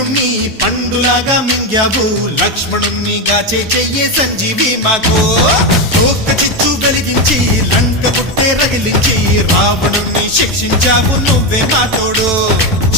శల్యుణ్ణి పండులాగా మింగావు, లక్ష్మణుణ్ణి గాచే చెయ్యే సంజీవి మాకు. ఒక్క చిచ్చు వెలిగించి లంక పుట్టే రగిలించి రావణుణ్ణి శిక్షించావు నువ్వే మా తోడు.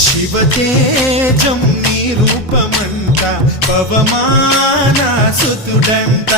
శివతేజం నీ రూపమంట, పవమాన సుతుడంట,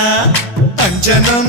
అంజనం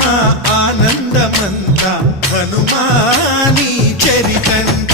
మా ఆనందమంత, హనుమాని చరితంట.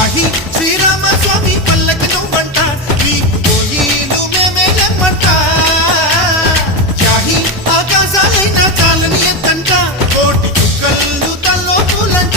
ఆహి శ్రీరామ స్వామి పల్లకి నువ్వంట, నీకు పోయిలు మేమే జన్మంట. యాహి ఆకాశాలైన చాలని ఎత్తంట, కోటి చుక్కలు తల్లో పూలంట.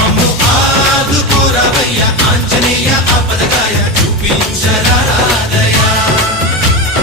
మమ్ము ఆదుకోరవయ్య ఆంజనేయ ఆపదగాయ, చూపించరాదయ.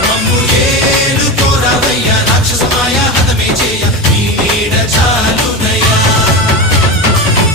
మమ్ము ఏలుకోరవయ్య రాక్షసమాయ, హతమే చేయ నీ నీడ చాలునయ్య.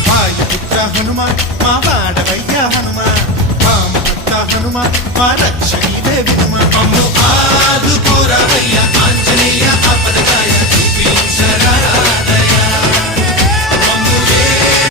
వాయుపుత్ర హనుమాన్ మా వాడవయ్య హనుమాన్, వామభక్త హనుమాన్ మా రక్షణీవే వినుమ. మమ్ము